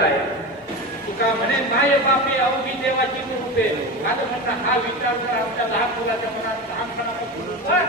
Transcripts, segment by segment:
झालेला आहे. तुका म्हणे माय बापे अवघी देवाची रूपे. माझं म्हणणं हा विचार जर आमच्या लहान मुलाच्या मनात लहानपणापासून होता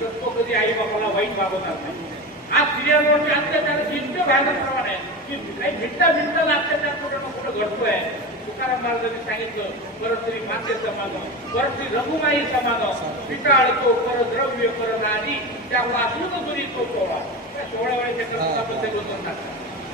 तर तो कधी आई बापाला वाईट वागवणार नाही. आज स्त्रियांवरती अत्याचार जिंकतो घालण्याप्रमाणे की काही मिनिटाला अत्याचार कुठं कुठं घडतोय. तुकाराम महाराजांनी सांगितलं परस्त्री माते समाज परस्त्री रघुमाई समाज पिटाळतो पर द्रव्य पर नारी त्या वाचून दुरी तो सोहळा. त्या सोहळ्यावेळेच्या कर्तव्याबद्दल बोलतात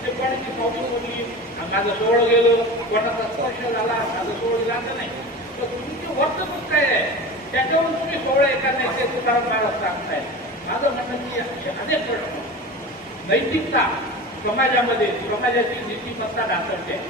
ते कोणाची पावसाळी बोलली माझं सोहळं गेलं कोणाचा स्पर्श झाला माझं सोहळं झालं नाही. तर तुमचे वर्तणूक काय आहे त्याच्यावरून तुम्ही सोहळं एखाद्या ते तुकाराम महाराज सांगताय. माझं म्हणणं की अनेक प्रश्न नैतिकता समाजामध्ये समाजाची नीतिमत्ता ढासळते.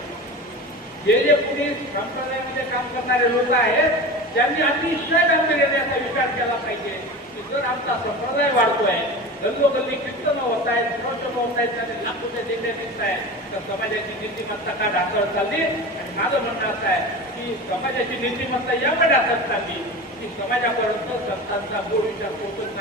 जे पुढे संप्रदायामध्ये काम करणारे लोक आहेत त्यांनी अतिशय गांभीर्याने याचा विचार केला पाहिजे की जर आमचा संप्रदाय वाढतोय गल्लोगल्ली कीर्तन होत आहेत प्रवचन होत आहेत त्याने लाखोच्या दिंड्या दिसत आहेत तर समाजाची नीतिमत्ता का ढासळत चालली. आणि माझं म्हणणं असं आहे की समाजाची नीतिमत्ता यामुळे ढासळत चालली की समाजापर्यंत संतांचा मूळ विचार पोहोचत नाही.